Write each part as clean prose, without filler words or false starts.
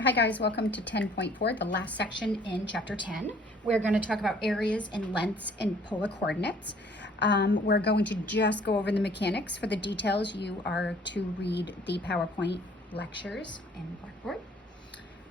Hi guys, welcome to 10.4, the last section in chapter 10. We're going to talk about areas and lengths and polar coordinates. We're going to just go over the mechanics. For the details, you are to read the PowerPoint lectures in Blackboard.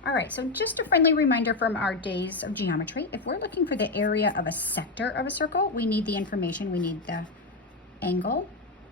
All right, so just a friendly reminder from our days of geometry. If we're looking for the area of a sector of a circle, we need the information. We need the angle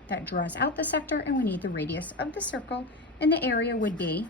that draws out the sector, and we need the radius of the circle, and the area would be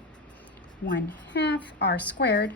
1/2 r squared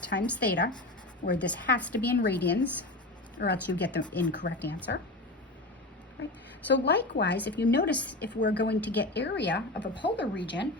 times theta, where this has to be in radians, or else you get the incorrect answer. Right? So likewise, if you notice, if we're going to get area of a polar region,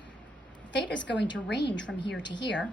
theta is going to range from here to here.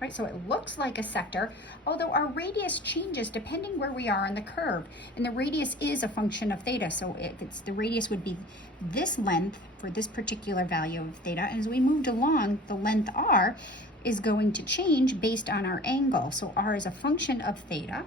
Right? So it looks like a sector, although our radius changes depending where we are on the curve. And the radius is a function of theta. So the radius would be this length for this particular value of theta. And as we moved along, the length r is going to change based on our angle. So r is a function of theta.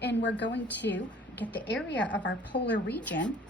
And we're going to get the area of our polar region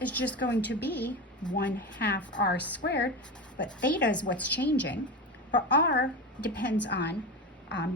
is just going to be 1/2 r squared, but theta is what's changing. But r depends on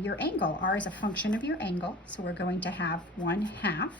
your angle. R is a function of your angle. So we're going to have 1/2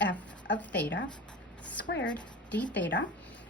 f of theta squared d theta.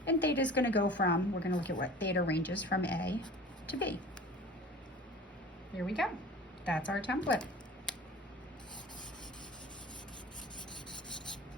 And theta is going to go from, we're going to look at what theta ranges from A to B. Here we go. That's our template.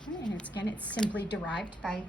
And it's simply derived by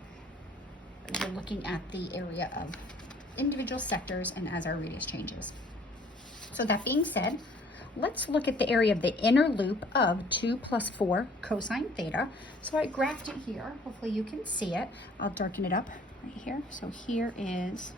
we're looking at the area of individual sectors and as our radius changes. So that being said, let's look at the area of the inner loop of 2 plus 4 cosine theta. So I graphed it here. Hopefully you can see it. I'll darken it up right here. So here is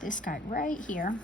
this guy right here.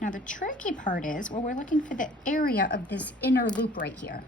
Now the tricky part is, well, we're looking for the area of this inner loop right here.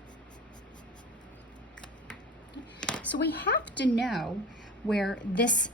So we have to know where this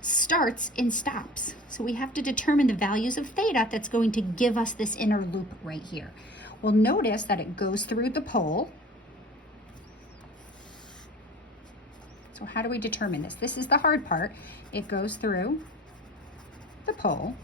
starts and stops. So we have to determine the values of theta that's going to give us this inner loop right here. Well, notice that it goes through the pole. So how do we determine this? This is the hard part. It goes through the pole.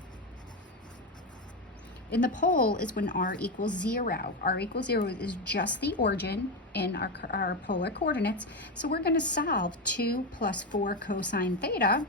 And the pole is when r equals 0. R equals 0 is just the origin in our polar coordinates. So we're going to solve 2 plus 4 cosine theta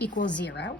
equals 0.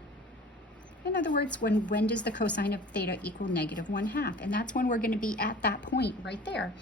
In other words, when does the cosine of theta equal -1/2? And that's when we're going to be at that point right there.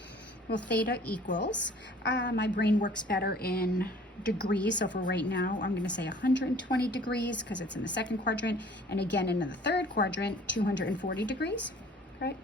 Well, theta equals, my brain works better in degrees, so for right now, I'm going to say 120 degrees because it's in the second quadrant, and again in the third quadrant, 240 degrees, right?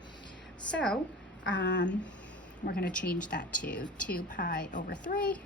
So we're going to change that to 2 pi over 3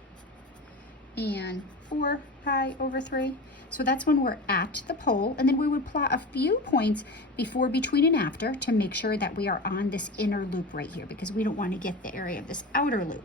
and 4 pi over 3. So that's when we're at the pole, and then we would plot a few points before, between, and after to make sure that we are on this inner loop right here, because we don't want to get the area of this outer loop.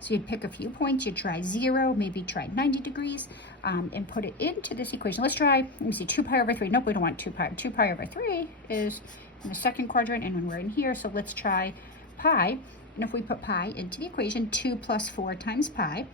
So you'd pick a few points, you'd try 0, maybe try 90 degrees, and put it into this equation. Let's try, let me see, 2 pi over 3. Nope, we don't want 2 pi. 2 pi over 3 is in the second quadrant, and when we're in here, so let's try pi. And if we put pi into the equation, 2 plus 4 times pi,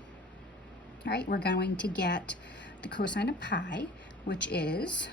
all right, we're going to get the cosine of pi, which is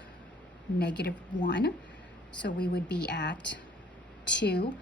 -1. So we would be at 2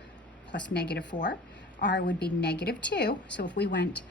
plus -4. R would be -2. So if we went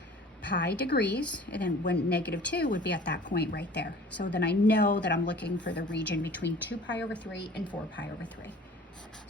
pi degrees, and then when -2 would be at that point right there. So then I know that I'm looking for the region between 2 pi over 3 and 4 pi over 3.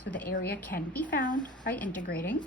So the area can be found by integrating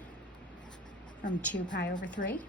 from 2 pi over 3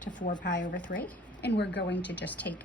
to 4 pi over 3. And we're going to just take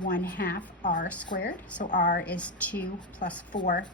1/2 r squared. So r is 2 plus 4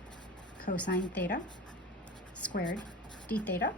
cosine theta squared d theta.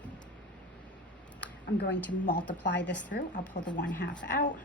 I'm going to multiply this through. I'll pull the 1/2 out.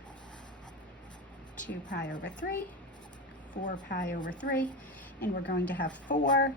2 pi over 3, 4 pi over 3, and we're going to have 4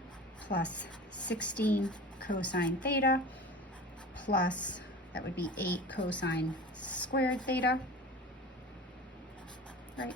plus 16 cosine theta plus, that would be 8 cosine squared theta, right?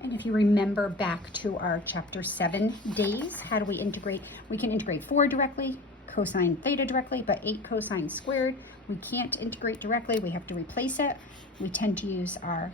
And if you remember back to our chapter 7 days, how do we integrate? We can integrate 4 directly, cosine theta directly, but 8 cosine squared, we can't integrate directly. We have to replace it. We tend to use our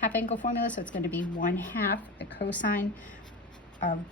half angle formula, so it's going to be 1/2 the cosine of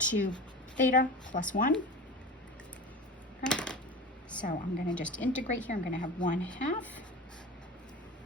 2 theta plus 1. Right? So I'm going to just integrate here. I'm going to have 1/2.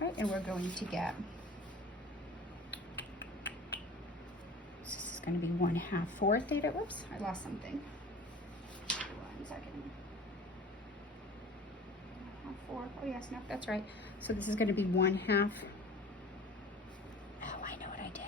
Right? And we're going to get, this is going to be 1/2 4 theta. Whoops, I lost something. 1 second. 1/2 4. Oh yes, no, that's right. So this is going to be 1/2. Oh, I know what I did.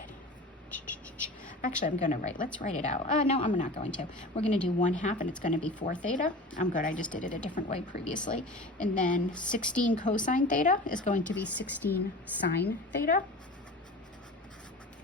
Actually, I'm going to let's write it out. No, I'm not going to. We're going to do 1/2 and it's going to be 4 theta. I'm good. I just did it a different way previously. And then 16 cosine theta is going to be 16 sine theta.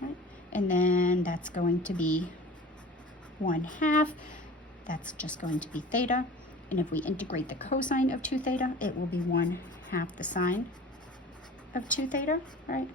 Okay. And then that's going to be 1/2. That's just going to be theta. And if we integrate the cosine of 2 theta, it will be 1/2 the sine of 2 theta, right?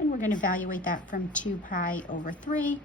And we're going to evaluate that from 2 pi over 3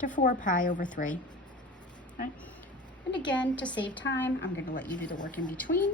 to 4 pi over 3. Right? And again, to save time, I'm going to let you do the work in between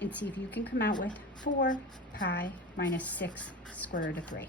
and see if you can come out with 4 pi minus 6 square root of 3.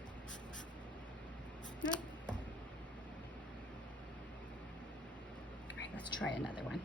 Right? All right, let's try another one.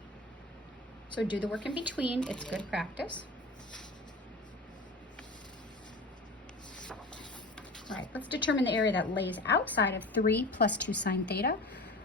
So do the work in between. It's good practice. All right, let's determine the area that lays outside of 3 plus 2 sine theta.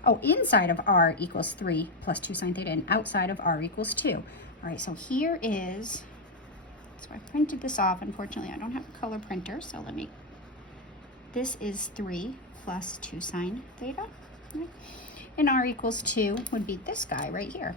Oh, inside of r equals 3 plus 2 sine theta and outside of r equals 2. All right, so here is, so I printed this off. Unfortunately, I don't have a color printer, so this is 3 plus 2 sine theta. Right? And r equals 2 would be this guy right here.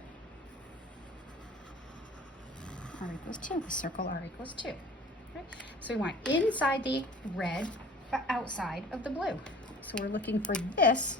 R equals 2, the circle r equals 2. Right? So we want inside the red, but outside of the blue. So we're looking for this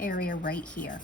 area right here.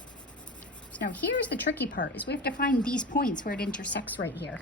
So now here's the tricky part, is we have to find these points where it intersects right here.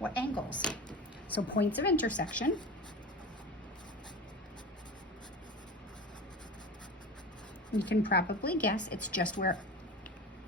What angles? So points of intersection. You can probably guess it's just where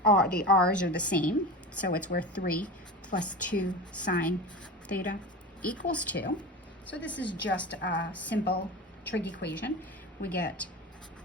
the r's are the same. So it's where 3 plus 2 sine theta equals 2. So this is just a simple trig equation. We get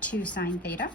2 sine theta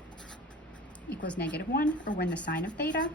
equals -1, or when the sine of theta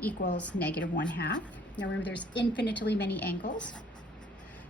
equals -1/2. Now remember, there's infinitely many angles.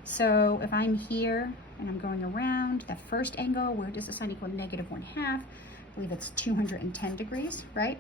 So if I'm here and I'm going around, the first angle, where does the sine equal -1/2? I believe it's 210 degrees, right?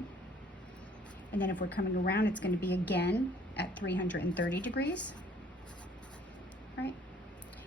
And then if we're coming around, it's going to be again at 330 degrees, right?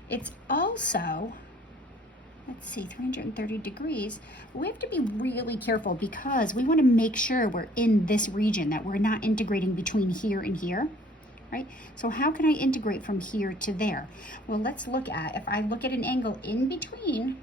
It's also, let's see, 330 degrees. We have to be really careful because we want to make sure we're in this region, that we're not integrating between here and here, right? So how can I integrate from here to there? Well, let's look at, if I look at an angle in between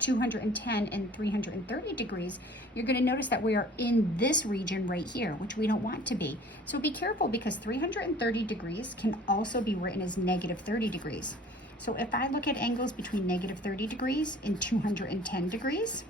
210 and 330 degrees, you're going to notice that we are in this region right here, which we don't want to be. So be careful, because 330 degrees can also be written as -30 degrees. So if I look at angles between -30 degrees and 210 degrees,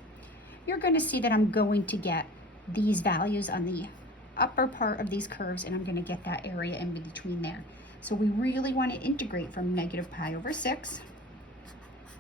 you're going to see that I'm going to get these values on the upper part of these curves, and I'm going to get that area in between there. So we really want to integrate from -pi/6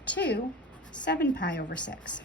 to 7 pi over 6.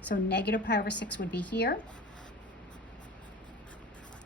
So -pi/6 would be here.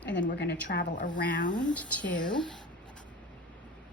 And then we're going to travel around to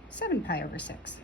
7 pi over 6.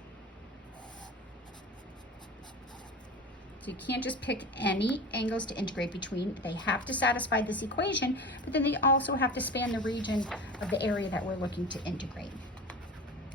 So you can't just pick any angles to integrate between. They have to satisfy this equation, but then they also have to span the region of the area that we're looking to integrate.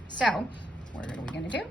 So what are we going to do?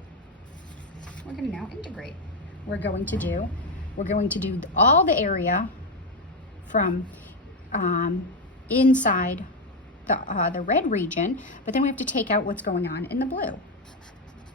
We're going to now integrate. We're going to do all the area from inside the red region, but then we have to take out what's going on in the blue.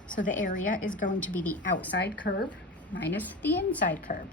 So the area is going to be the outside curve minus the inside curve.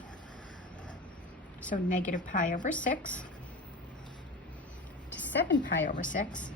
So -pi/6 to 7 pi over 6.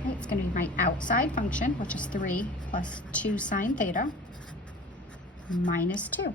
Okay, it's going to be my outside function, which is 3 plus 2 sine theta minus 2.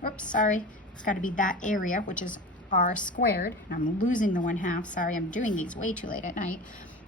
Whoops, sorry. It's got to be that area, which is r squared. And I'm losing the 1/2. Sorry, I'm doing these way too late at night.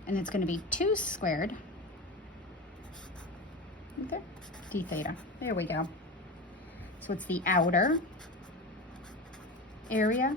And it's going to be 2 squared. Okay, d theta. There we go. So it's the outer area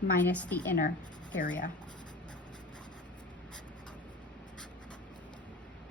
minus the inner area.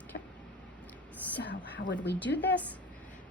Okay. So how would we do this?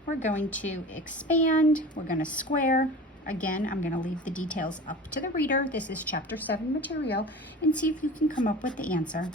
We're going to expand, we're going to square. Again, I'm going to leave the details up to the reader. This is chapter 7 material, and see if you can come up with the answer.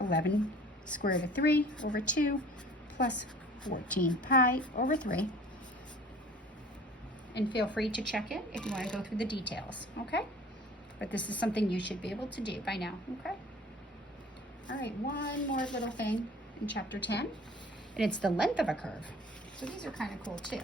11 square root of 3 over 2 plus 14 pi over 3. And feel free to check it if you want to go through the details, okay? But this is something you should be able to do by now, okay? All right, one more little thing in chapter 10, and it's the length of a curve. So these are kind of cool too.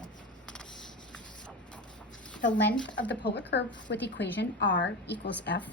The length of the polar curve with the equation r equals f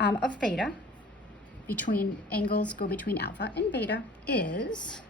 of theta between angles go between alpha and beta is,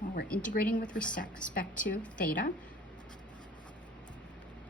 well, we're integrating with respect to theta.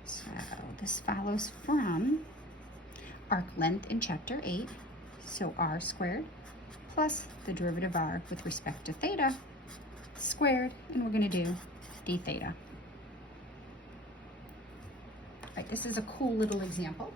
So this follows from arc length in chapter 8, so r squared plus the derivative of r with respect to theta squared, and we're going to do d theta. All right, this is a cool little example.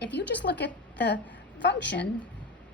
If you just look at the function,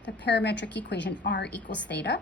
the parametric equation r equals theta,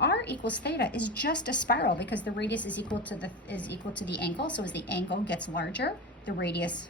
r equals theta is just a spiral because the radius is equal to the angle. So as the angle gets larger, the radius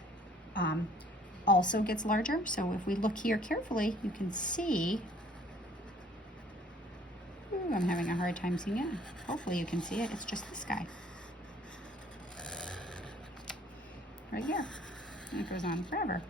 also gets larger. So if we look here carefully, you can see. Ooh, I'm having a hard time seeing it. Hopefully you can see it. It's just this guy right here, and it goes on forever.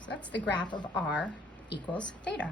So that's the graph of r equals theta.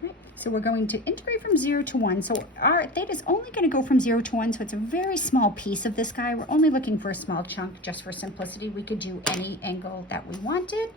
Right. So we're going to integrate from 0 to 1. So our theta is only going to go from 0 to 1, so it's a very small piece of this guy. We're only looking for a small chunk. Just for simplicity, we could do any angle that we wanted.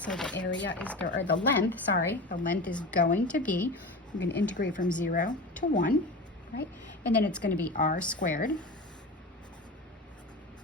So the area is, or the length, sorry, the length is going to be, we're going to integrate from 0 to 1, right? And then it's going to be r squared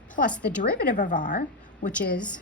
plus the derivative of r, which is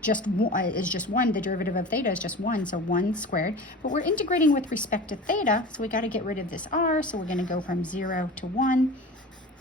just 1. The derivative of theta is just 1, so 1 squared. But we're integrating with respect to theta, so we got to get rid of this r, so we're going to go from 0 to 1.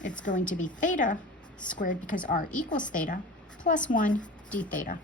It's going to be theta squared because r equals theta plus 1 d theta.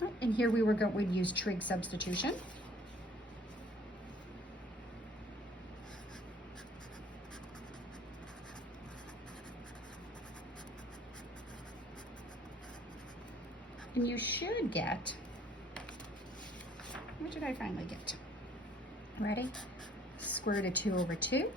Right, and here we'd use trig substitution. And you should get, what did I finally get? Ready? Square root of 2 over 2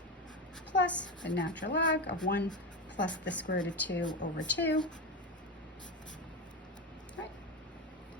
plus the natural log of 1 plus the square root of 2 over 2. Right.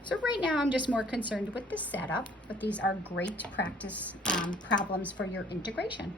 So right now I'm just more concerned with the setup, but these are great practice problems for your integration.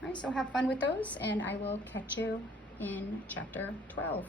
All right, so have fun with those, and I will catch you in chapter 12.